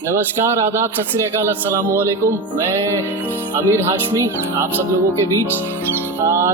नमस्कार, आदाब, सत श्री अकाल, अस्सलाम वालेकुम। मैं अमीर हाशमी आप सब लोगों के बीच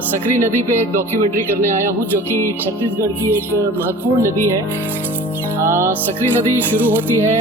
सकरी नदी पे एक डॉक्यूमेंट्री करने आया हूँ, जो कि छत्तीसगढ़ की एक महत्वपूर्ण नदी है। सकरी नदी शुरू होती है,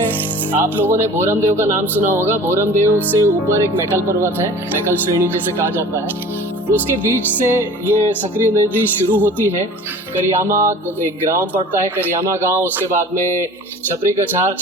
आप लोगों ने भोरम देव का नाम सुना होगा। भोरम देव से ऊपर एक मैकल पर्वत है, मैकल श्रेणी जिसे कहा जाता है, उसके बीच से ये सकरी नदी शुरू होती है। करियामा एक ग्राम पड़ता है, करियामा गांव, उसके बाद में छपरी कछार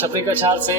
से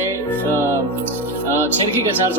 छिरकी कछार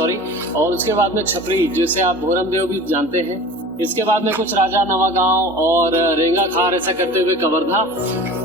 और उसके बाद में छपरी, जिसे आप भोरम देव भी जानते हैं। इसके बाद में कुछ राजा नवा गांव और रेंगा खार, ऐसा करते हुए कवर्धा,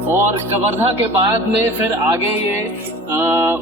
और कवर्धा के बाद में फिर आगे ये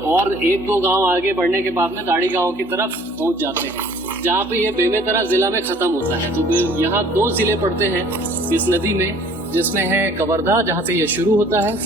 और एक दो गांव आगे बढ़ने के बाद में दाढ़ी गांव की तरफ पहुंच जाते हैं, जहाँ पे ये बेमेतरा जिला में खत्म होता है। तो यहाँ दो जिले पड़ते हैं इस नदी में, जिसमें है कवर्धा जहाँ से ये शुरू होता है,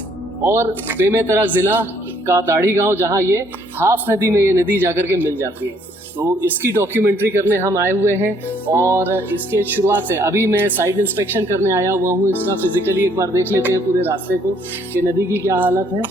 और बेमेतरा जिला का दाढ़ी गांव, जहाँ ये हाफ नदी में ये नदी जाकर के मिल जाती है। तो इसकी डॉक्यूमेंट्री करने हम आए हुए हैं, और इसके शुरुआत से अभी मैं साइड इंस्पेक्शन करने आया हुआ हूँ। इसका फिजिकली एक बार देख लेते हैं पूरे रास्ते को कि नदी की क्या हालत है।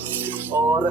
और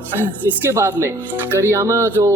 इसके बाद में करियामा जो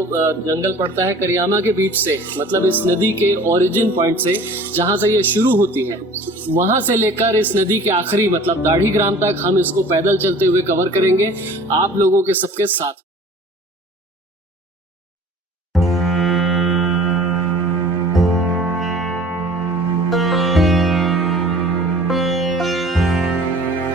जंगल पड़ता है, करियामा के बीच से, मतलब इस नदी के ओरिजिन पॉइंट से जहाँ से ये शुरू होती है, वहाँ से लेकर इस नदी के आखिरी मतलब दाढ़ी ग्राम तक हम इसको पैदल चलते हुए कवर करेंगे आप लोगों के सबके साथ।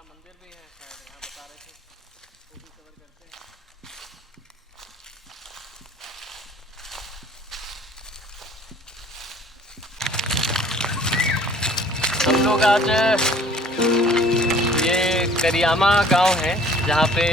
मंदिर भी है शायद, यहाँ बता रहे थे, वो भी कवर करते हैं। हम लोग आज ये करियामा गांव है, जहाँ पे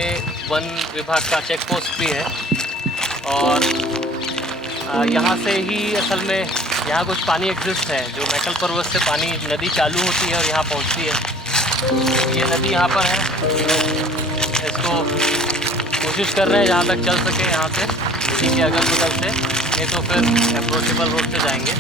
वन विभाग का चेक पोस्ट भी है, और यहाँ से ही असल में यहाँ कुछ पानी एग्जिस्ट है, जो मैकल पर्वत से पानी नदी चालू होती है और यहाँ पहुँचती है। ये नदी यहाँ पर है, इसको कोशिश कर रहे हैं जहाँ तक चल सके यहाँ से, नदी के अगल बगल से, नहीं तो फिर अप्रोचेबल रोड से जाएंगे।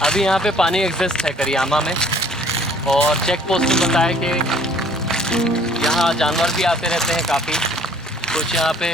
अभी यहाँ पे पानी एग्जिस्ट है करियामा में, और चेक पोस्ट में बताया कि यहाँ जानवर भी आते रहते हैं काफ़ी कुछ, यहाँ पे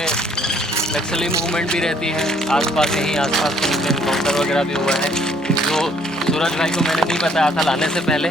नक्सली मूवमेंट भी रहती है आसपास, यहीं आसपास कहीं पे एनकाउंटर वगैरह भी हुआ है, जो सूरज भाई को मैंने नहीं बताया था लाने से पहले।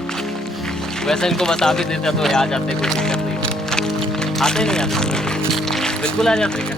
वैसे इनको बता भी देता तो ये आ जाते, कोई दिक्कत नहीं। आते नहीं आते, बिल्कुल आ जाते क्या,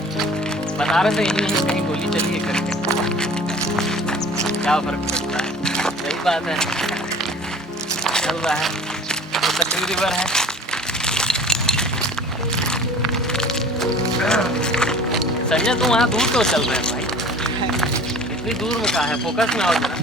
बता रहे थे यहीं कहीं गोली चली है करके, क्या फ़र्क पड़ता है। सही बात है, चल रहा है। तो सकरी रिवर है, संजय तुम वहाँ दूर क्यों चल रहे हो भाई, इतनी दूर में कहाँ है, फोकस में आओ जरा।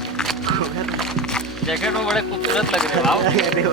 जैकेट में बड़े खूबसूरत लग रहे हो।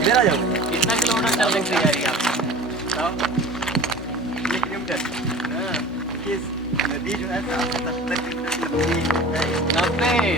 इधर आ जाओ। कितना किलोमीटर चलने की तैयारी है आपकी बताओ? 1 किलोमीटर। नदी जो है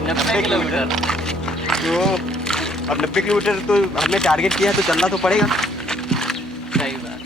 90 किलोमीटर। तो अब 90 किलोमीटर तो हमने टारगेट किया है, तो चलना तो पड़ेगा। सही बात।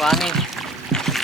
पानी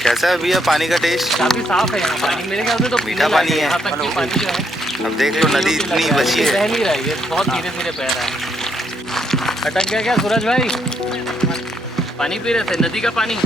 कैसा है भैया पानी का टेस्ट? काफी साफ है यहाँ पानी, मेरे ख्याल से तो मीठा पानी है। यहाँ तक की पानी जो है अब देख लो नदी इतनी बची है। बह नहीं रही है, बहुत धीरे धीरे बह रहा है। अटक गया क्या सूरज भाई? पानी पी रहे थे, नदी का पानी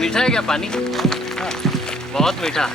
मीठा है क्या पानी? बहुत मीठा।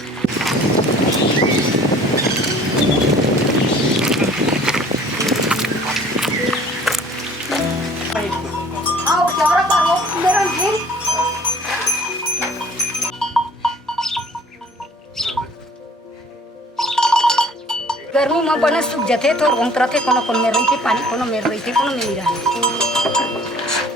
गर्मी में बने सूख जाते तो रोंत रहते, कोनो में रही थे पानी, कोनो में रही थे, कोनो में नहीं रहा।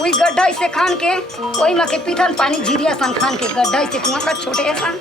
वही गड्ढा से खान के वही में के पीठन पानी झीरिया सन खान के गड्ढा से कुआं का छोटे सन।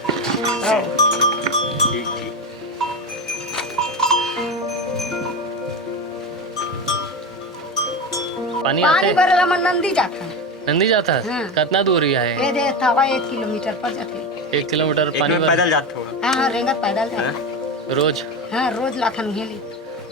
पानी भरेला में नंदी जाता है। नंदी जाता है? हाँ। कितना दूर ही है? ये दे था 1 किलोमीटर पर जाते। 1 किलोमीटर पानी पैदल जाते हो? हाँ रेंगत पैदल जाते रोज? हाँ रोज लाखन घेली।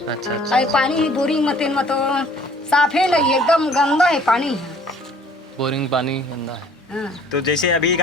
अच्छा अच्छा। पानी ही बोरिंग मतेन में तो साफे नहीं, एकदम गंदा है पानी। बोरिंग पानी गंदा है। हाँ। तो जैसे अभी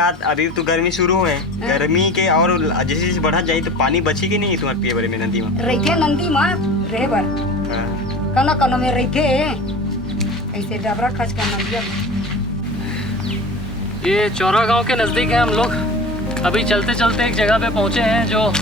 तो गर्मी शुरू हुए, गर्मी के और जैसे जैसे बढ़ा जाए तो पानी बची कि नहीं तुम्हारे पिए बरे में नदी में? रही नंदी में रहे बर कनो कनो में रही थे ऐसे डबरा खच कर नदिया। ये चौरा गांव के नज़दीक है हम लोग। अभी चलते चलते एक जगह पे पहुंचे हैं जो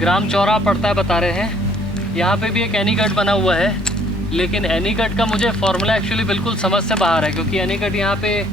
ग्राम चौरा पड़ता है, बता रहे हैं। यहाँ पे भी एक एनीकट बना हुआ है, लेकिन एनीकट का मुझे फॉर्मूला एक्चुअली बिल्कुल समझ से बाहर है, क्योंकि एनीकट यहाँ पे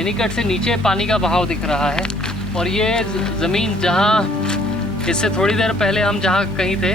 एनीकट से नीचे पानी का बहाव दिख रहा है। और ये ज़मीन जहाँ इससे थोड़ी देर पहले हम जहाँ कहीं थे,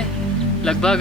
लगभग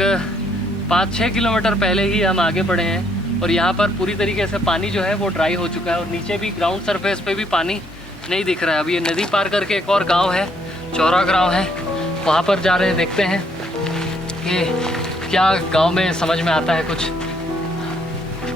5-6 किलोमीटर पहले ही हम आगे बढ़े हैं, और यहाँ पर पूरी तरीके से पानी जो है वो ड्राई हो चुका है, और नीचे भी ग्राउंड सरफेस पे भी पानी नहीं दिख रहा है। अब ये नदी पार करके एक और गांव है, चौरा गांव है, वहाँ पर जा रहे हैं, देखते हैं कि क्या गांव में समझ में आता है कुछ।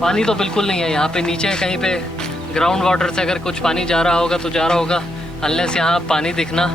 पानी तो बिल्कुल नहीं है यहाँ पे, नीचे कहीं पे ग्राउंड वाटर से अगर कुछ पानी जा रहा होगा तो जा रहा होगा, अनलेस यहाँ पानी दिखना,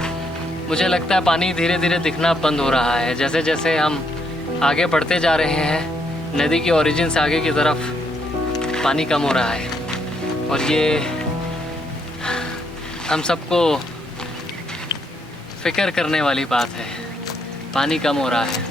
मुझे लगता है पानी धीरे धीरे दिखना बंद हो रहा है। जैसे जैसे हम आगे बढ़ते जा रहे हैं नदी की ओरिजिन से आगे की तरफ पानी कम हो रहा है, और ये हम सबको फिक्र करने वाली बात है। पानी कम हो रहा है।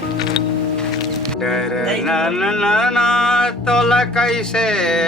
तोला कैसे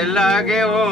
लागे हो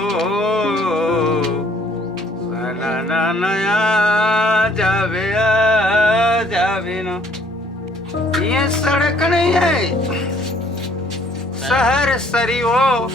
जावे ना, ये सड़क नहीं है शहर सरी हो।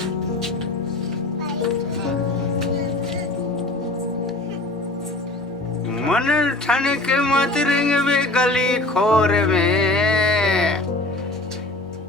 मन ठन के मत रेंगे वे गली खोर में,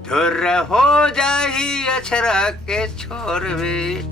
धुर हो जाही अछरा के छोर में।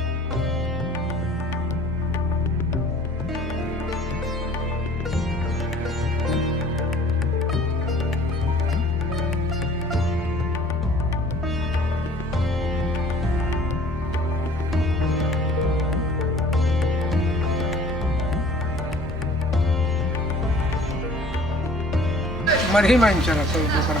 मरही मान चला तो दूसरा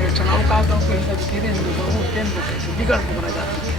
ये चुनाव का तो कोई सब तेरे तो वो केंद्र से बिगड़ पकड़ा जाता है।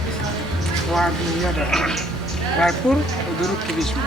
वार्ड में यह रायपुर और दुर्ग के बीच में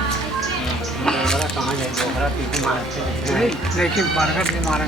लेकिन बरगद में मारा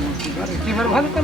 तीवर भर का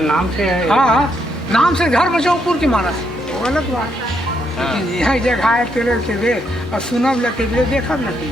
नाम से है। हाँ नाम से घर बचाओपुर की मारा वो गलत बात, लेकिन यह जगह है तेरे के दे और सुनब लगे देखा लगे।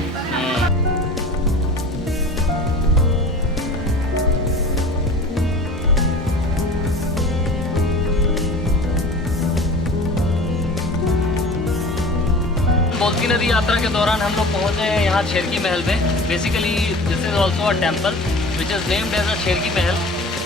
बोलती नदी यात्रा के दौरान हम लोग पहुँचे हैं यहाँ छेरकी महल में। Basically this is also a temple which is named as a Chherki Mahal.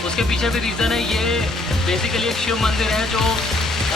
उसके पीछे भी रीज़न है, ये बेसिकली एक शिव मंदिर है जो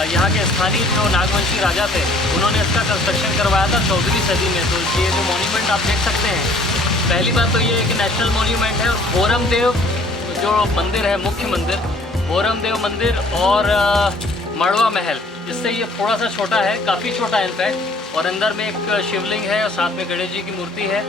यहाँ के स्थानीय जो नागवंशी राजा थे उन्होंने इसका कंस्ट्रक्शन करवाया था 14वीं सदी में। तो ये जो मॉन्यूमेंट आप देख सकते हैं, पहली बात तो ये एक नेशनल मॉन्यूमेंट है, और खोरम देव जो मंदिर है, मुख्य मंदिर भोरम देव मंदिर और मड़वा महल, इससे ये थोड़ा सा छोटा है, काफ़ी छोटा है इनफैक्ट। और अंदर में एक शिवलिंग है और साथ में गणेश जी की मूर्ति है।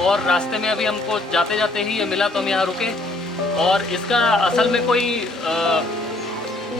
और रास्ते में अभी हमको जाते जाते ही ये मिला तो हम यहाँ रुके। और इसका असल में कोई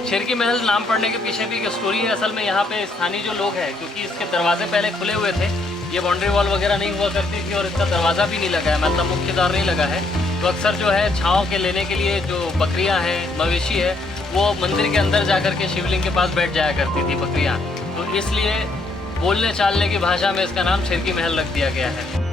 शिरकी महल नाम पड़ने के पीछे भी एक स्टोरी है। असल में यहाँ पे स्थानीय जो लोग हैं, क्योंकि इसके दरवाजे पहले खुले हुए थे, ये बाउंड्री वॉल वगैरह नहीं हुआ करती थी और इसका दरवाज़ा भी नहीं लगा है, मतलब मुख्य द्वार नहीं लगा है। तो अक्सर जो है छाँव के लेने के लिए जो बकरियाँ हैं, मवेशी है, वो मंदिर के अंदर जा कर के शिवलिंग के पास बैठ जाया करती थी बकरियाँ। तो इसलिए बोलने चालने की भाषा में इसका नाम शिरकी महल रख दिया गया है।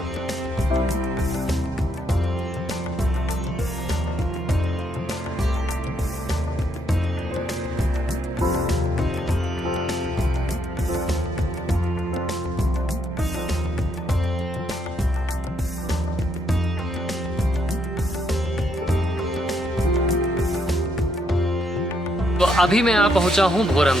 तो अभी मैं यहाँ पहुँचा हूँ भोरम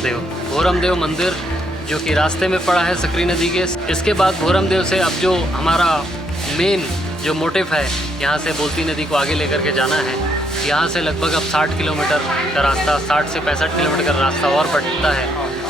देव मंदिर, जो कि रास्ते में पड़ा है सकरी नदी के। इसके बाद भोरम देव से अब जो हमारा मेन जो मोटिव है, यहाँ से बोलती नदी को आगे लेकर के जाना है। यहाँ से लगभग अब 60 किलोमीटर का रास्ता, 60 से 65 किलोमीटर का रास्ता और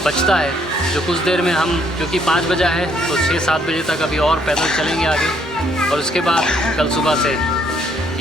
बचता है, जो कुछ देर में हम, क्योंकि 5 बजा है तो 6-7 बजे तक अभी और पैदल चलेंगे आगे। और उसके बाद कल सुबह से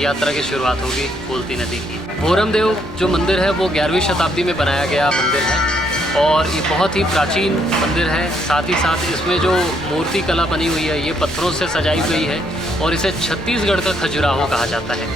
यात्रा की शुरुआत होगी बोलती नदी की। भोरम देव जो मंदिर है वो 11वीं शताब्दी में बनाया गया मंदिर है और ये बहुत ही प्राचीन मंदिर है। साथ ही साथ इसमें जो मूर्ति कला बनी हुई है ये पत्थरों से सजाई गई है और इसे छत्तीसगढ़ का खजुराहो कहा जाता है।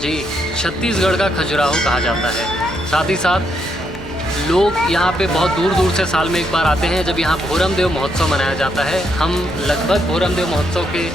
जी, छत्तीसगढ़ का खजुराहो कहा जाता है। साथ ही साथ लोग यहाँ पे बहुत दूर दूर से साल में एक बार आते हैं, जब यहाँ भोरम देव महोत्सव मनाया जाता है। हम लगभग भोरम देव महोत्सव के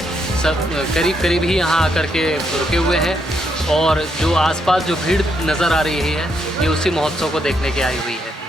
करीब ही यहाँ आकर के रुके हुए हैं और जो आसपास जो भीड़ नज़र आ रही है ये उसी महोत्सव को देखने के आई हुई है।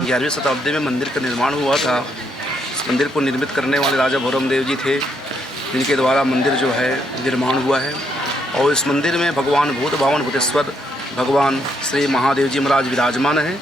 ग्यारहवीं शताब्दी में मंदिर का निर्माण हुआ था। इस मंदिर को निर्मित करने वाले राजा भोरम देव जी थे, जिनके द्वारा मंदिर जो है निर्माण हुआ है। और इस मंदिर में भगवान भूत भावन भूतेश्वर भगवान श्री महादेव जी महाराज विराजमान हैं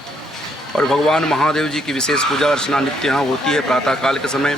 और भगवान महादेव जी की विशेष पूजा अर्चना नित्य यहाँ होती है। प्रातः काल के समय,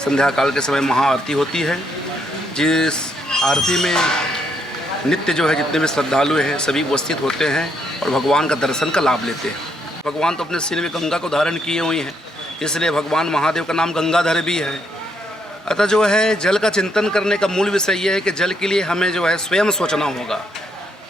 संध्या काल के समय महाआरती होती है, जिस आरती में नित्य जो है जितने भी श्रद्धालु हैं सभी उपस्थित होते हैं और भगवान का दर्शन का लाभ लेते हैं। भगवान तो अपने सिर में गंगा को धारण किए हुए हैं, इसलिए भगवान महादेव का नाम गंगाधर भी है। अतः जो है जल का चिंतन करने का मूल विषय ये है कि जल के लिए हमें जो है स्वयं सोचना होगा,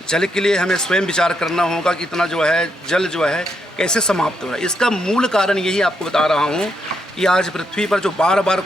जल के लिए हमें स्वयं विचार करना होगा कि इतना जो है जल जो है कैसे समाप्त हो रहा है। इसका मूल कारण यही आपको बता रहा हूँ कि आज पृथ्वी पर जो बार बार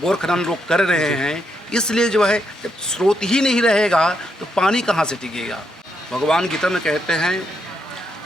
बोर खनन लोग कर रहे हैं, इसलिए जो है जब स्रोत ही नहीं रहेगा तो पानी कहाँ से टिकेगा। भगवान गीता में कहते हैं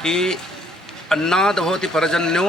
कि अन्नाद भवति पर्जन्यो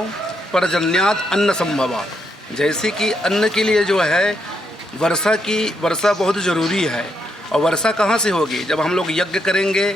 पर्जन्याद अन्न संभवा। जैसे कि अन्न के लिए जो है वर्षा बहुत ज़रूरी है और वर्षा कहाँ से होगी? जब हम लोग यज्ञ करेंगे,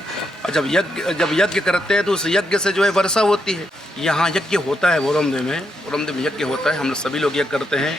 और जब यज्ञ करते हैं तो उस यज्ञ से जो है वर्षा होती है। यहाँ यज्ञ होता है बोरमदेव में यज्ञ होता है, हम लोग सभी लोग यज्ञ करते हैं।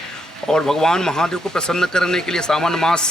और भगवान महादेव को प्रसन्न करने के लिए सावन मास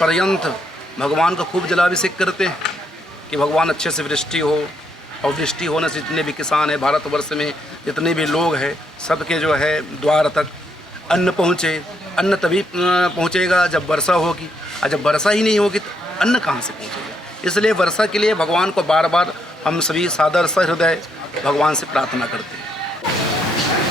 पर्यंत भगवान का खूब जलाभिषेक करते हैं कि भगवान अच्छे से वृष्टि हो। और वृष्टि होने से जितने भी किसान हैं भारतवर्ष में, जितने भी लोग हैं, सबके जो है द्वार तक अन्न पहुँचे। अन्न तभी पहुँचेगा जब वर्षा होगी, और जब वर्षा ही नहीं होगी तो अन्न कहाँ से पहुँचेगा? इसलिए वर्षा के लिए भगवान को बार बार हम सभी सादर सहृदय भगवान से प्रार्थना करते हैं।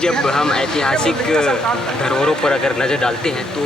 जब हम ऐतिहासिक धरोहरों पर अगर नज़र डालते हैं तो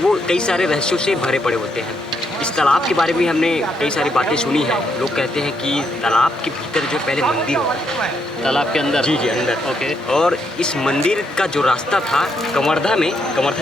वो कई सारे रहस्यों से भरे पड़े होते हैं। इस तालाब के बारे में हमने कई सारी बातें सुनी हैं। लोग कहते हैं कि तालाब के भीतर जो पहले मंदिर होता है, तालाब के अंदर? जी अंदर। ओके। और इस मंदिर का जो रास्ता था कवर्धा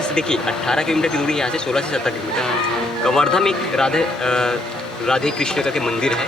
से देखिए 18 किलोमीटर की दूरी है यहाँ से, 16 से 17 किलोमीटर। कवर्धा में एक राधे कृष्ण का के मंदिर है।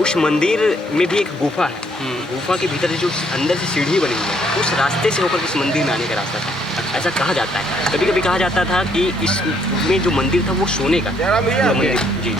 उस मंदिर में भी एक गुफा है। गुफा के भीतर से जो अंदर से सीढ़ी बनी हुई है, उस रास्ते से होकर इस मंदिर में आने का रास्ता था, ऐसा कहा जाता है। कभी कभी कहा जाता था कि इसमें जो मंदिर था वो सोने का मंदिर, जी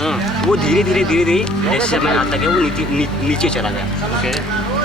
वो धीरे धीरे जैसे समय आता गया वो नीचे चला गया। ओके।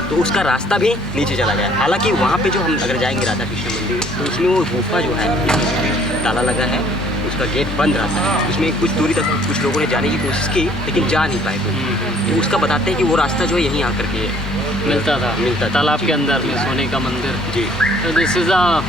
तो उसका रास्ता भी नीचे चला गया। हालांकि वहाँ पे जो हम अगर जाएंगे राधा कृष्ण मंदिर, तो उसमें वो गुफा जो है ताला लगा है, उसका गेट बंद रहता है। उसमें कुछ दूरी तक कुछ लोगों ने जाने की कोशिश की लेकिन जा नहीं पाए कोई। तो उसका बताते हैं कि वो रास्ता जो है यहीं आकर के मिलता था तालाब के अंदर में सोने का मंदिर। जी। This is a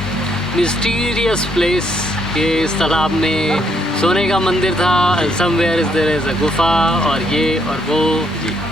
mysterious place कि इस तालाब में सोने का मंदिर था। Somewhere is there is a गुफा और ये और वो,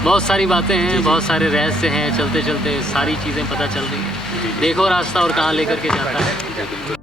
बहुत सारी बातें हैं, बहुत सारे रहस्य हैं। चलते चलते सारी चीज़ें पता चल रही हैं। देखो रास्ता और कहाँ लेकर के जाता है।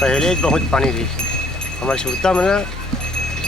पहले बहुत पानी रही हमारे सुरता में ना,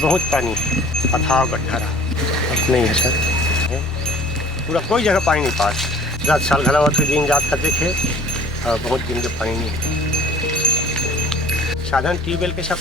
बहुत पानी अथाह गड्ढा रहा। अब नहीं है सर, पूरा कोई जगह पानी नहीं पास। 10 साल घलावत के दिन रात करते थे और बहुत दिन के पानी नहीं। साधन ट्यूबवेल के सब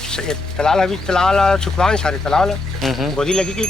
तालाब, अभी तालाब सुखवान सारे तालाब गोदी लगी के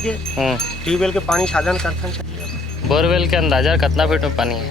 ट्यूबवेल के पानी साधन करते हैं। बोरवेल के अंदाजा कितना फीट में पानी है?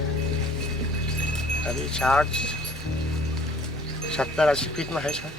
अभी 60 70-80 फीट में है सर।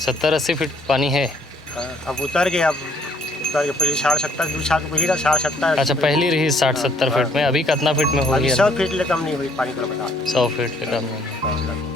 70-80 फीट पानी है। हाँ, अब उतर गए, अब उतर गए। पहले 60-70 2 साल पहले 60-70। अच्छा, पहली रही 60-70 फीट में, अभी कितना फीट में हो अभी गया? 100 फीट ले कम नहीं हुई पानी का बता। 100 फीट ले कम नहीं।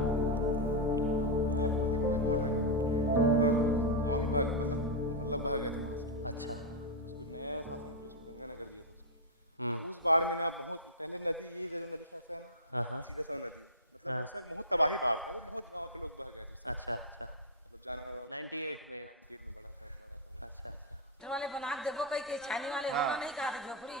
मास्टर वाले बना के देबो कई के छानी वाले होना नहीं कहा थे झोपड़ी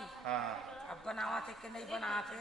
अब बनावा थे कि नहीं बना थे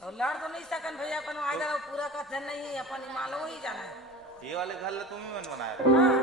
तो लड़ तो नहीं सकन भैया अपन आइदा पूरा का धन नहीं है अपन मालो ही जाना है ये वाले घर तुम ही मन बनाया हाँ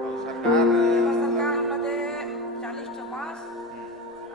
और सरकार हम दे 40 तो बांस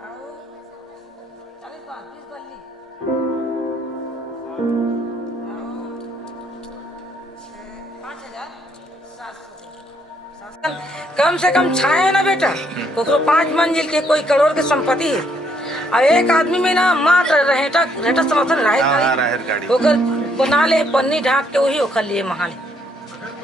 और 40 बांस 20 बल्ली कम से कम छाया ना बेटा कोकरो 5 मंजिल के कोई करोड़ के संपत्ति है और एक आदमी में ना मात्र रहेटा समर्थन रहे ओकर बना ले पन्नी ढाक के वही ओखर लिए महाले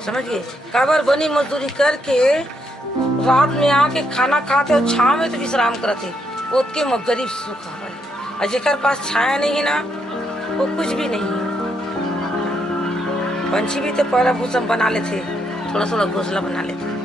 समझिए काबर बनी मजदूरी करके रात में आके खाना खाते और छाव में तो विश्राम करते ओतके गरीब सुख और जेकर पास छाया नहीं है ना वो कुछ भी नहीं है। पंछी भी तो पहला भूषण बना लेते थोड़ा थोड़ा घोंसला बना लेते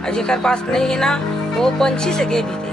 और जेकर पास नहीं है ना तो वो पंछी से गे भी थे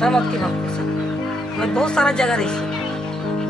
तब अब की मैं बहुत सारा जगह रही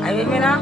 हाईवे में ना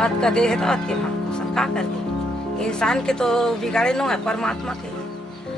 हाथ का दे है तो हाथ के भक्तों का करके इंसान के तो बिगाड़े न है परमात्मा के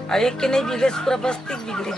और एक के नहीं बिगड़े पूरा बस्ती बिगड़े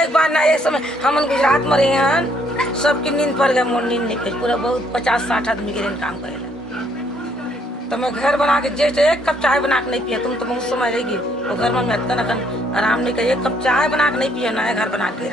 एक बार ना एक समय हम गुजरात में रहे हैं सबकी नींद पड़ गया मोर नींद नहीं पड़ी पूरा बहुत 50-60 आदमी के काम करेला तो मैं घर बना के जैसे एक कप चाय बना के नहीं पिया तुम तो बहुत समय रहेगी वो घर में अत्तन आराम नहीं कर एक कप चाय बना के नहीं पिया नया घर बना के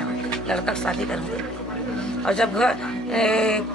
लड़का की शादी कर और जब घर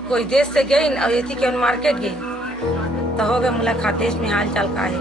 कोई देश से गई और ये थी कि मार्केट गई तो हो गया मुलाकात देश में हाल चाल का है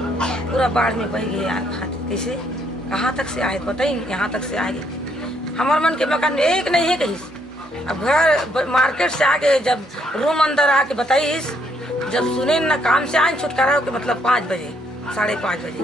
पूरा बाढ़ में बह गए यार खाते कैसे कहाँ तक से आए पता ही यहाँ तक से आए हमारे मन के मकान में एक नहीं है कहीं अब घर मार्केट से आके जब रूम अंदर आके बताइस जब सुने न काम से आए छुटकारा के मतलब 5 बजे 5:30 बजे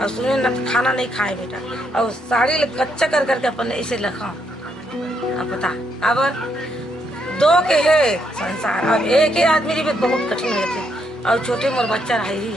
और सुने न खाना नहीं खाए बेटा और साड़ी कच्चा कर करके अपन ऐसे रखा अब बता अब 2 के है संसार अब एक ही आदमी भी बहुत कठिन रहते और छोटे मोर बच्चा रहे ही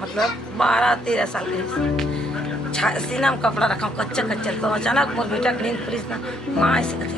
मतलब 12-13 साल के सीना में कपड़ा रखा कच्चा तो अचानक मोर बेटा नींद पुलिस ना माँ ऐसे कहते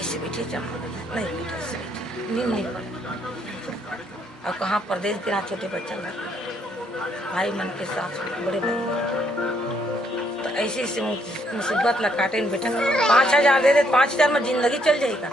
ऐसे बैठे नहीं बेटा ऐसे नींद नहीं पड़े और कहाँ परदेश गिरा छोटे बच्चा भाई मन के साथ बड़े भाई तो ऐसे मुसीबत ला काटे बेटा 5,000 दे दे 5,000 में जिंदगी चल जाएगा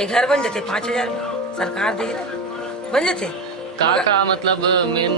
एक घर बन जाते 5,000 में सरकार दे बन जाते का मतलब मेन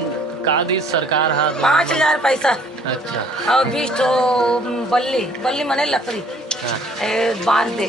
का दी सरकार हा 5,000 पैसा अच्छा और 20 तो बल्ली मने लकड़ी बांध दे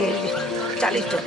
40 तो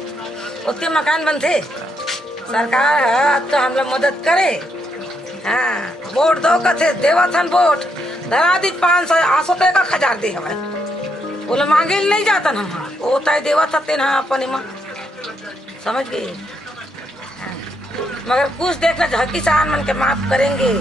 उतने मकान बनते सरकार है तो हम लोग मदद करे हाँ वोट दो कथे देवाथन वोट धरा दी 500 का 1000 दे हमारे बोले मांगे नहीं जाता ना हम वो तय देवा थे ना अपने माँ समझ गई मगर कुछ देखना किसान मन के माफ करेंगे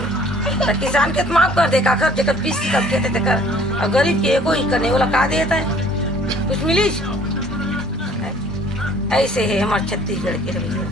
तो किसान के तो माफ कर दे कर जेकर 20 कब देते थे कर और गरीब के एको ही करने वाला का देता है कुछ मिली ऐसे है हमारे छत्तीसगढ़ के रवैया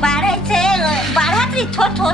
बाढ़ा थी तो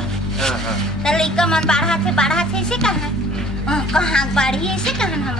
लड़का मन बाढ़ा थे ऐसे कहाँ बाढ़ी ऐसे कहन हम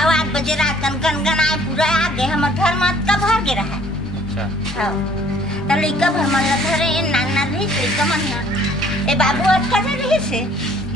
अब 8 बजे रात कन आए पूरा आ गए हमारे घर में कब भर गे रहा तो लड़का भर मन घरे नाना रही लड़का मन ए बाबू अटका रही से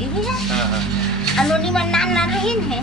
यही है नोनी मन नाना रही है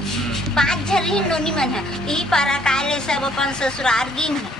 5 जन रही नोनी मन है यही पारा काले सब अपन ससुराल गिन है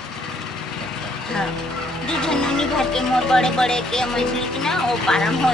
2 जन नोनी भर के मोर बड़े के मछली की ना वो पारम हो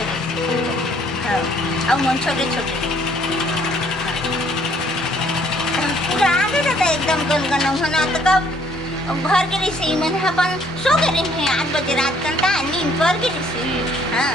और मन छोटे पूरा आगे रहता एकदम गन होना तो कब भर के रही मन अपन सो गए रही है 8 बजे रात कंता नींद पड़ गई रही हाँ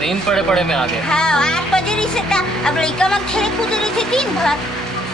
नींद पड़े में आ गए हाँ 8 बजे रही से अब लड़का मन खेले कूद रही थे दिन भर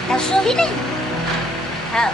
तब सो ही नहीं हाँ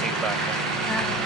ठीक बात है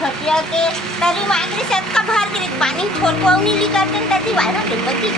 खटिया के तरी मांगरी से का भर के पानी छोड़ को नहीं लिकाते तरी वाला डुबकी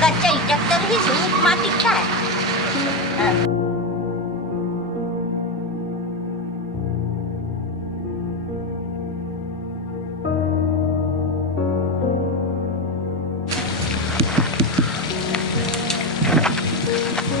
कच्चा इटक तर ही सूट माटी का है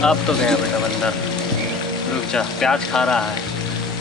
अब तो गया बेटा बंदर रुक जा प्याज खा रहा है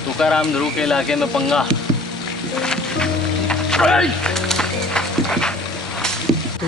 तुकाराम ध्रुव के इलाके में पंगा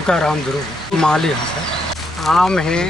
तुकाराम ध्रुव माली है सर। आम है,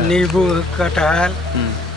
नींबू, कटहल,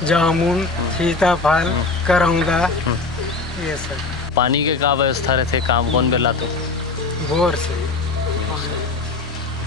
जामुन, सीताफल, करौंदा, ये सब। पानी के का व्यवस्था रहते, काम कौन बेला तो बोर से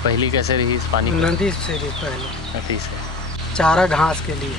पहली कैसे रही इस पानी की? नदी से भी पहले नदी से। चारा घास के लिए,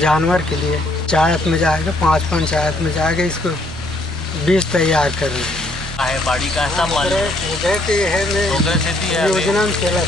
जानवर के लिए पंचायत में जाएगा, 5 पंचायत में जाएगा, इसको बीज तैयार कर रहे हैं। है बाड़ी का ऐसा मान योजना में चला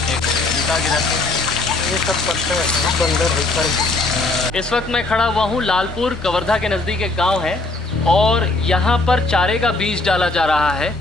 ये सब पत्थर बंदर ऊपर। इस वक्त मैं खड़ा हुआ हूँ लालपुर कवर्धा के नज़दीक एक गांव है और यहाँ पर चारे का बीज डाला जा रहा है।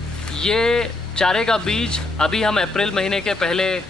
ये चारे का बीज अभी हम अप्रैल महीने के पहले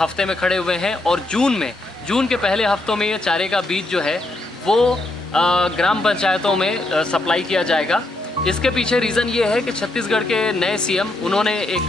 हफ्ते में खड़े हुए हैं और जून के पहले हफ्तों में ये चारे का बीज जो है वो ग्राम पंचायतों में सप्लाई किया जाएगा। इसके पीछे रीज़न ये है कि छत्तीसगढ़ के नए सीएम उन्होंने एक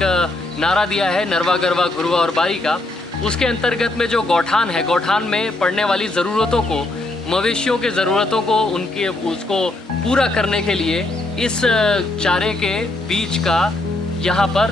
नारा दिया है नरवा गरवा घुरवा और बारी का। उसके अंतर्गत में जो गौठान है, गौठान में पड़ने वाली ज़रूरतों को, मवेशियों के ज़रूरतों को उसको पूरा करने के लिए इस चारे के बीज का यहाँ पर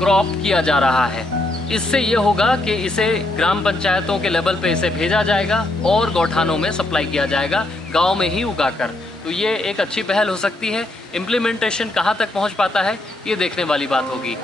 क्रॉप किया जा रहा है। इससे ये होगा कि इसे ग्राम पंचायतों के लेवल पे इसे भेजा जाएगा और गौठानों में सप्लाई किया जाएगा, गांव में ही उगाकर। तो ये एक अच्छी पहल हो सकती है। इम्प्लीमेंटेशन कहाँ तक पहुँच पाता है ये देखने वाली बात होगी।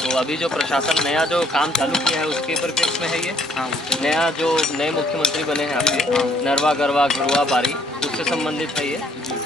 तो अभी जो प्रशासन नया जो काम चालू किया है उसके परिप्रेक्ष्य में है ये। हाँ। नया जो नए मुख्यमंत्री बने हैं आपके, नरवा गरवा घुरवा बारी, उससे संबंधित है ये,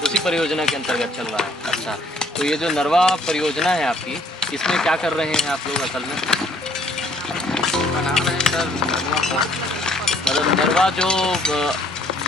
उसी परियोजना के अंतर्गत चल रहा है। अच्छा, तो ये जो नरवा परियोजना है आपकी, इसमें क्या कर रहे हैं आप लोग असल में? बना रहे हैं सर नरवा को। मतलब नरवा जो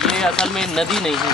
ये असल में नदी नहीं है,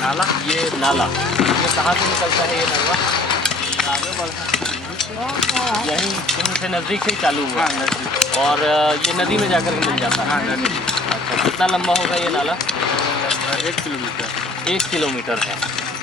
नाला, ये नाला, ये कहाँ से निकलता है ये नरवा? आगे बढ़ता यहीं कहीं से नज़दीक से चालू हुआ और ये नदी में जाकर के मिल जाता है। अच्छा, कितना लंबा होगा ये नाला? 1 किलोमीटर। 1 किलोमीटर है।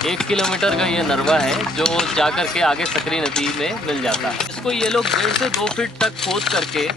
1 किलोमीटर का ये नरवा है जो जाकर के आगे सकरी नदी में मिल जाता है। इसको ये लोग 1.5 से 2 फीट तक खोद करके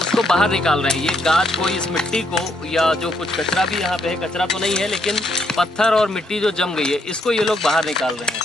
उसको बाहर निकाल रहे हैं। ये गाज को, इस मिट्टी को, या जो कुछ कचरा भी यहाँ पे है, कचरा तो नहीं है लेकिन पत्थर और मिट्टी जो जम गई है, इसको ये लोग बाहर निकाल रहे हैं।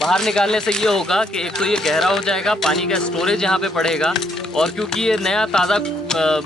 बाहर निकालने से ये होगा कि एक तो ये गहरा हो जाएगा, पानी का स्टोरेज यहाँ पे पड़ेगा और क्योंकि ये नया ताज़ा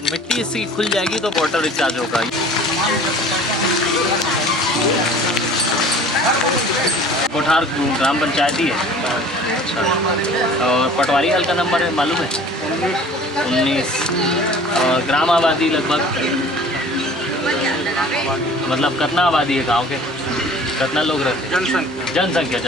मिट्टी इसकी खुल जाएगी तो वाटर रिचार्ज होगा। कोठार ग्राम पंचायत ही है। अच्छा, और पटवारी हल का नंबर है मालूम है? 19। और ग्राम आबादी लगभग मतलब कितना आबादी है गांव के? कितना लोग रहते हैं? जनसंख्या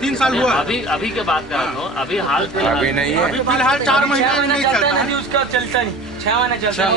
3 साल हुआ। अभी के बात कर रहा हूँ, अभी हाल अभी नहीं है, अभी फिलहाल 4 महीने नहीं चलता है। उसका चलता नहीं, 6 महीने चलता है।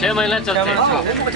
6 महीना चलते हैं।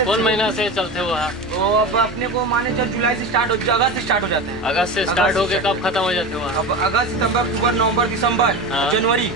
कौन महीना से चलते हो? तो अब अपने को माने चल जुलाई से स्टार्ट हो, अगस्त से स्टार्ट हो जाते हैं। अगस्त से स्टार्ट होके कब खत्म हो जाते हो? अब अगस्त, सितंबर, अक्टूबर, नवंबर, दिसंबर, जनवरी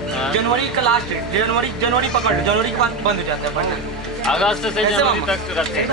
का लास्ट, जनवरी पकड़, जनवरी के बाद बंद हो जाता है पढ़ना। अगस्त से जनवरी तक रखते हैं।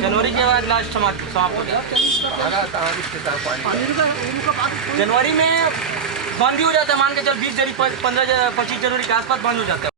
जनवरी के बाद लास्ट समाप्त हो जाता है। जनवरी में बंद भी हो जाता है, मान के चल 20 जनवरी, 25 जनवरी के आसपास बंद हो जाता है।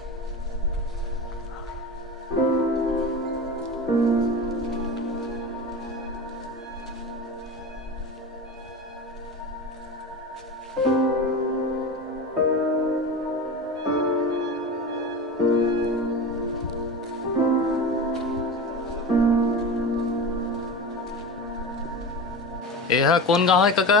यह कौन गांव है काका?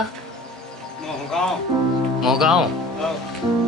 मोहगांव।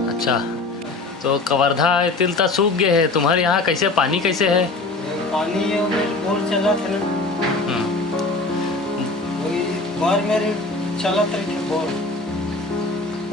अच्छा, तो कवर्धा तिलता सूख गए है, तुम्हारे यहाँ कैसे पानी कैसे है? पानी बोर चला था ना, वही बार मेरे चला था बोर।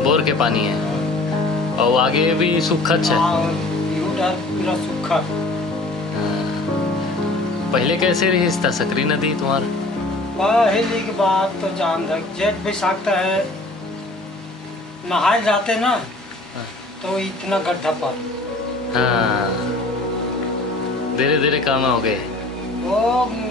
बोर के पानी है और आगे भी सूखा है। पूरा सूखा। पहले कैसे रही इस सकरी नदी तुम्हारा? पहले की बात तो जान तक जेठ बैसाख है, नहाए जाते ना तो इतना गड्ढा पर हाँ, धीरे धीरे कम हो गए। वो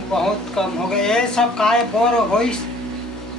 बहुत कम हो गए। ये सब काय बोर होइस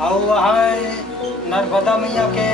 और वहाँ नर्मदा मैया के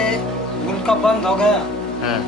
उनका बंद हो गया। हाँ।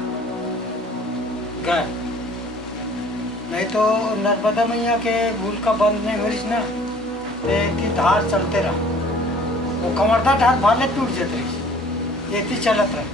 गए नहीं तो नर्मदा मैया के भूल का बंद नहीं हुई ना तो की धार चलते रहा। वो कमरदा धार भाले टूट जाते एक ही चलत रहा।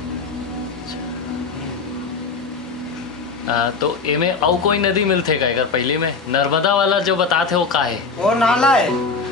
तो एमे और कोई नदी मिलते का अगर पहले में नर्मदा वाला जो बताते वो का है? वो नाला है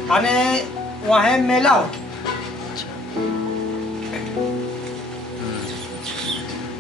अने वहाँ मेला हो।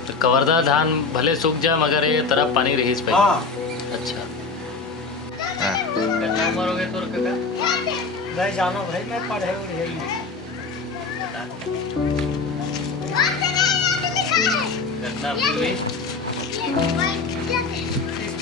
तो कवर्धा धान भले सूख जाए मगर ये तरफ पानी रही पे। हाँ। अच्छा। कितना उम्र हो गया तोर काका? नहीं जानो भाई मैं पढ़े हुए कितना पूरी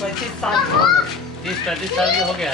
30-35 साल के हो गए। 30-35 साल के हो गया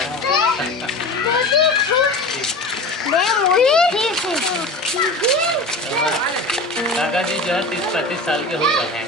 काका जी जो है 30-35 साल के हो गए हैं।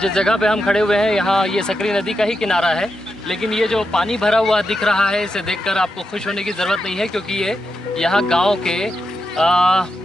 जिस जगह पे हम खड़े हुए हैं यहाँ ये सकरी नदी का ही किनारा है, लेकिन ये जो पानी भरा हुआ दिख रहा है इसे देखकर आपको खुश होने की ज़रूरत नहीं है, क्योंकि ये यहाँ गांव के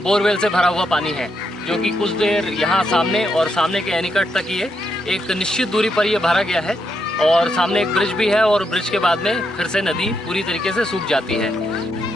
बोरवेल से भरा हुआ पानी है, जो कि कुछ देर यहाँ सामने और सामने के एनीकट तक ये एक निश्चित दूरी पर ये भरा गया है और सामने एक ब्रिज भी है और ब्रिज के बाद में फिर से नदी पूरी तरीके से सूख जाती है।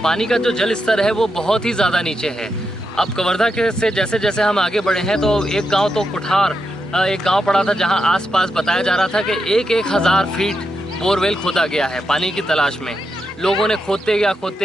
पानी का जो जल स्तर है वो बहुत ही ज़्यादा नीचे है। अब कवर्धा के से जैसे जैसे हम आगे बढ़े हैं तो एक गाँव तो कुठार एक गांव पड़ा था जहां आसपास बताया जा रहा था कि 1,000 फीट बोरवेल खोदा गया है पानी की तलाश में। लोगों ने खोदते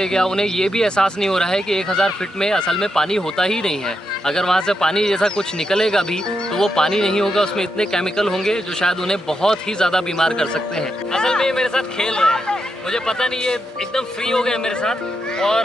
गया, उन्हें ये भी एहसास नहीं हो रहा है कि 1,000 फीट में असल में पानी होता ही नहीं है। अगर वहाँ से पानी जैसा कुछ निकलेगा भी तो वो पानी नहीं होगा, उसमें इतने केमिकल होंगे जो शायद उन्हें बहुत ही ज़्यादा बीमार कर सकते हैं। असल में ये मेरे साथ खेल रहे हैं, मुझे पता नहीं, ये एकदम फ्री हो गए मेरे साथ और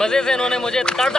मज़े से इन्होंने मुझे तड़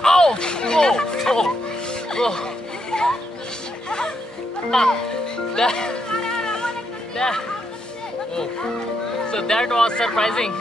So that was surprising.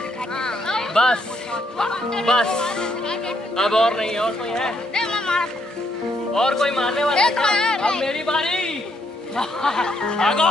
बस अब और नहीं, और कोई है? और कोई मारने वाला है? अब मेरी बारी। भागो।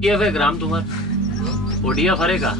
ये वे ग्राम तुम्हार ओडिया फरेगा?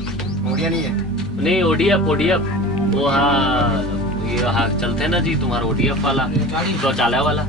ओडिया नहीं है। नहीं ओडिया वो हाँ ये हाँ चलते ना जी तुम्हारा ओडीएफ वाला शौचालय वाला।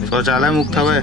शौचालय मुक्त है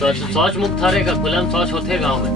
तो शौच मुक्त रहेगा, खुला शौच होते गाँव में।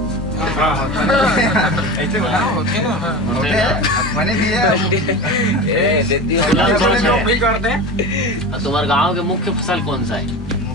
तुम्हारे गाँव के मुख्य फसल कौन सा है?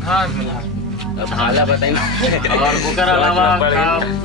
धान बताइए। और ओकर अलावा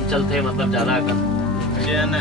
चलते मतलब ज्यादा चना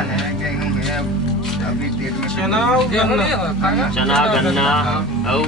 है, गेहूं है, अभी पेट में चना गन्ना और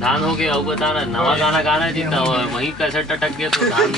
धान हो गया। और बताना नवा गाना गाना जीता हुआ वही कैसे टटक गया तो धान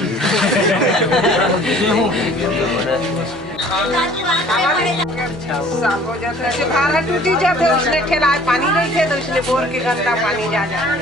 भाड़ा टूटी जाते उसने ठेला पानी नहीं थे तो इसलिए बोर के गंदा पानी जा जाता।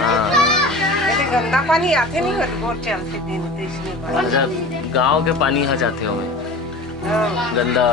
गंदा पानी आते नहीं होते बोर चलते दिन तो इसलिए गाँव के पानी आ जाते हो गंदा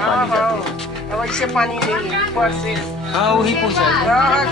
पानी जाते वैसे पानी नहीं है ऊपर से। हाँ वही पूछा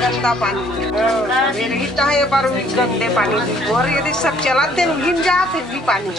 गंदा पानी है बार गंदे पानी और यदि सब चलाते गिन जाते भी पानी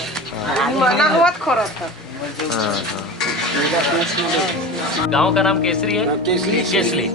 मना हुआ खोरा था। गांव का नाम केसरी है। केसली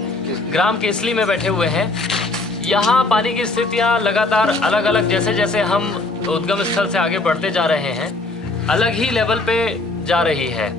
ग्राम केसली में बैठे हुए हैं। यहाँ पानी की स्थितियाँ लगातार अलग अलग जैसे जैसे हम उद्गम स्थल से आगे बढ़ते जा रहे हैं अलग ही लेवल पे जा रही है।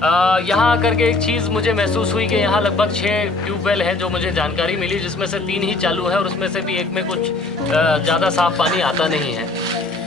यहाँ आकर के एक चीज़ मुझे महसूस हुई कि यहाँ लगभग 6 ट्यूबवेल हैं जो मुझे जानकारी मिली, जिसमें से 3 ही चालू है और उसमें से भी एक में कुछ ज़्यादा साफ पानी आता नहीं है।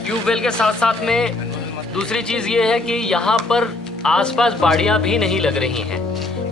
ट्यूबवेल के साथ साथ में दूसरी चीज़ ये है कि यहाँ पर आसपास बाड़ियाँ भी नहीं लग रही हैं।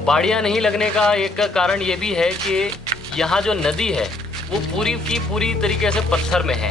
बाड़ियाँ नहीं लगने का एक कारण ये भी है कि यहाँ जो नदी है वो पूरी की पूरी तरीके से पत्थर में है,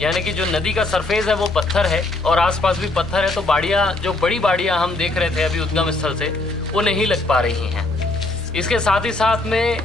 यानी कि जो नदी का सरफेस है वो पत्थर है और आसपास भी पत्थर है। तो बाड़ियाँ जो बड़ी बाड़ियाँ हम देख रहे थे अभी उद्गम स्थल से वो नहीं लग पा रही हैं। इसके साथ ही साथ में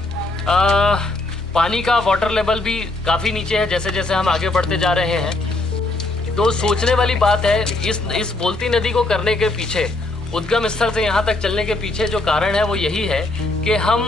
पानी का वाटर लेवल भी काफ़ी नीचे है जैसे जैसे हम आगे बढ़ते जा रहे हैं। तो सोचने वाली बात है इस बोलती नदी को करने के पीछे उद्गम स्थल से यहाँ तक चलने के पीछे जो कारण है वो यही है कि हम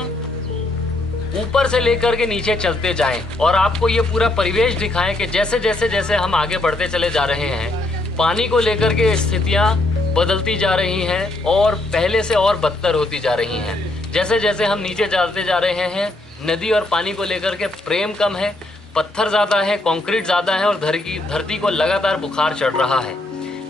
ऊपर से लेकर के नीचे चलते जाएं और आपको ये पूरा परिवेश दिखाएं कि जैसे जैसे जैसे हम आगे बढ़ते चले जा रहे हैं, पानी को लेकर के स्थितियाँ बदलती जा रही हैं और पहले से और बदतर होती जा रही हैं। जैसे जैसे हम नीचे चलते जा रहे हैं, नदी और पानी को लेकर के प्रेम कम है, पत्थर ज़्यादा है, कंक्रीट ज़्यादा है और धरती को लगातार बुखार चढ़ रहा है।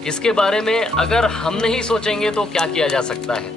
इसके बारे में अगर हम नहीं सोचेंगे तो क्या किया जा सकता है।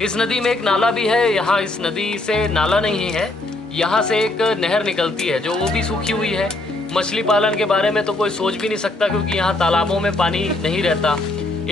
इस नदी में एक नाला भी है, यहाँ इस नदी से नाला नहीं है, यहाँ से एक नहर निकलती है जो वो भी सूखी हुई है। मछली पालन के बारे में तो कोई सोच भी नहीं सकता क्योंकि यहाँ तालाबों में पानी नहीं रहता।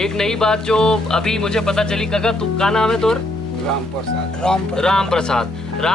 एक नई बात जो अभी मुझे पता चली, काका तू क्या नाम है तोर? राम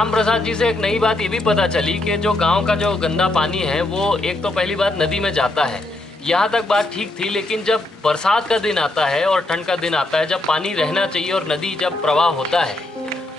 प्रसाद जी से एक नई बात ये भी पता चली कि जो गांव का जो गंदा पानी है वो एक तो पहली बात नदी में जाता है। यहाँ तक बात ठीक थी, लेकिन जब बरसात का दिन आता है और ठंड का दिन आता है, जब पानी रहना चाहिए और नदी जब प्रवाह होता है,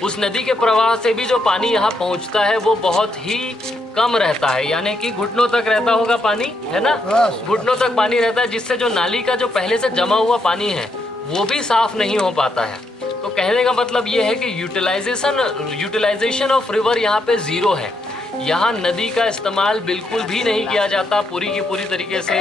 उस नदी के प्रवाह से भी जो पानी यहाँ पहुँचता है वो बहुत ही कम रहता है, यानी कि घुटनों तक रहता होगा पानी, है ना? घुटनों तक पानी रहता है, जिससे जो नाली का जो पहले से जमा हुआ पानी है वो भी साफ नहीं हो पाता है। तो कहने का मतलब ये है कि यूटिलाइजेशन ऑफ रिवर यहाँ पे ज़ीरो है। यहाँ नदी का इस्तेमाल बिल्कुल भी नहीं किया जाता। पूरी की पूरी तरीके से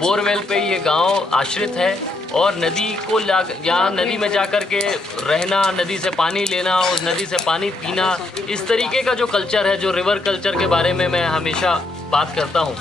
बोरवेल पे ये गांव आश्रित है और नदी को यहाँ नदी में जाकर के रहना, नदी से पानी लेना, उस नदी से पानी पीना, इस तरीके का जो कल्चर है, जो रिवर कल्चर के बारे में मैं हमेशा बात करता हूँ,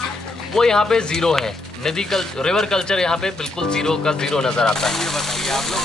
वो यहाँ पे ज़ीरो है। रिवर कल्चर यहाँ पे बिल्कुल ज़ीरो का ज़ीरो नज़र आता है। ये बताइए आप लोग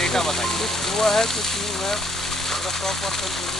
डेटा बताइए, हुआ है कुछ नहीं हुआ है, 100%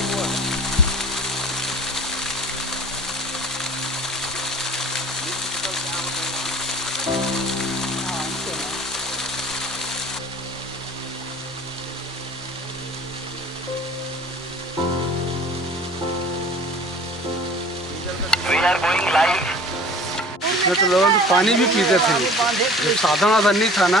तो लोग तो पानी भी पीते थे। जब साधन वाधन नहीं था ना,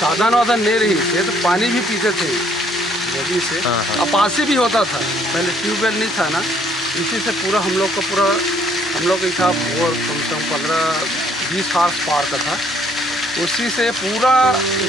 साधन वाधन नहीं रही थे तो पानी भी पीते थे नदी से। अपासी भी होता था, पहले ट्यूबवेल नहीं था ना, इसी से पूरा हम लोग का था और कम से कम 15-20 हार्स पार का था। उसी से पूरा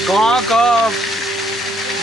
गांव का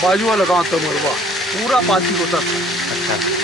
बाजू वाला गाँव तमरवा पूरा पानी होता था।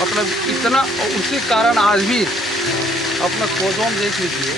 मतलब इतना, उसी कारण आज भी अपना कोदोम देख लीजिए,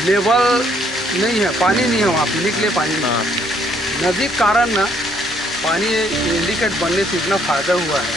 लेवल नहीं है, पानी नहीं है वहाँ, पीने के लिए पानी नहीं। नदी के कारण ना पानी इंडिकेट बनने से इतना फ़ायदा हुआ है।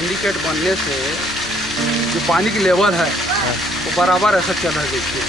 इंडिकेट बनने से जो पानी की लेवल है वो बराबर ऐसा चल रहा है। देखिए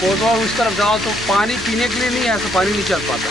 कोदवा उस तरफ जाओ तो पानी पीने के लिए नहीं है, ऐसा पानी नहीं चल पाता।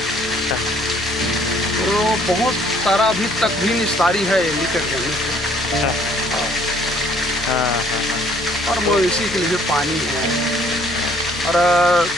तो बहुत सारा अभी तक भी निस्तारी है इंडिकेट बनने से। और वो इसी के लिए पानी है और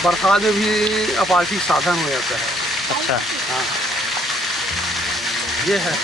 बरसात में भी अपार्टी साधन हो जाता है। अच्छा, हाँ, ये है।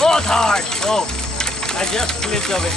बहुत hard. Oh, I just slipped away.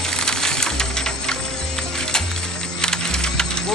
तो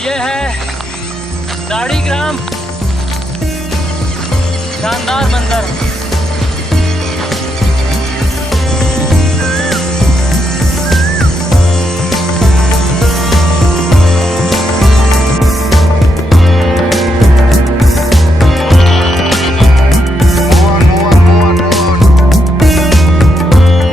ये है दाढ़ी ग्राम, शानदार मंदिर।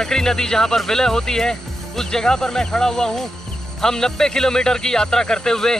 सकरी नदी जहाँ पर विलय होती है उस जगह पर मैं खड़ा हुआ हूँ। हम 90 किलोमीटर की यात्रा करते हुए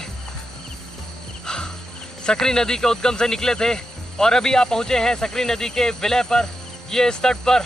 सकरी नदी के उद्गम से निकले थे और अभी आप पहुँचे हैं सकरी नदी के विलय पर। ये इस तट पर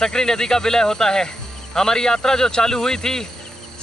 सकरी नदी का विलय होता है। हमारी यात्रा जो चालू हुई थी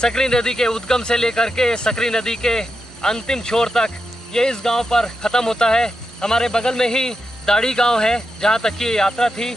सकरी नदी के उद्गम से लेकर के सकरी नदी के अंतिम छोर तक, ये इस गांव पर ख़त्म होता है। हमारे बगल में ही दाढ़ी गांव है जहां तक की यात्रा थी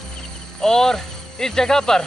और इस जगह पर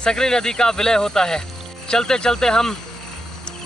सकरी नदी का विलय होता है। चलते चलते हम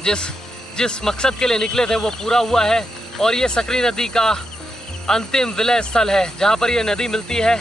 जिस मकसद के लिए निकले थे वो पूरा हुआ है और ये सकरी नदी का अंतिम विलय स्थल है जहां पर ये नदी मिलती है।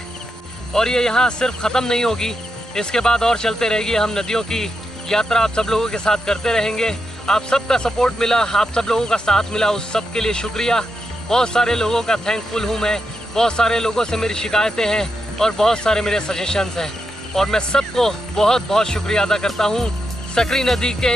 और ये यहाँ सिर्फ ख़त्म नहीं होगी, इसके बाद और चलते रहेगी। हम नदियों की यात्रा आप सब लोगों के साथ करते रहेंगे। आप सबका सपोर्ट मिला, आप सब लोगों का साथ मिला, उस सब के लिए शुक्रिया। बहुत सारे लोगों का थैंकफुल हूँ मैं। बहुत सारे लोगों से मेरी शिकायतें हैं और बहुत सारे मेरे सजेशंस हैं और मैं सबको बहुत बहुत शुक्रिया अदा करता हूँ। सकरी नदी के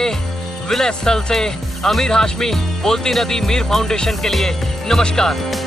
विलय स्थल से अमीर हाशमी, बोलती नदी मीर फाउंडेशन के लिए नमस्कार।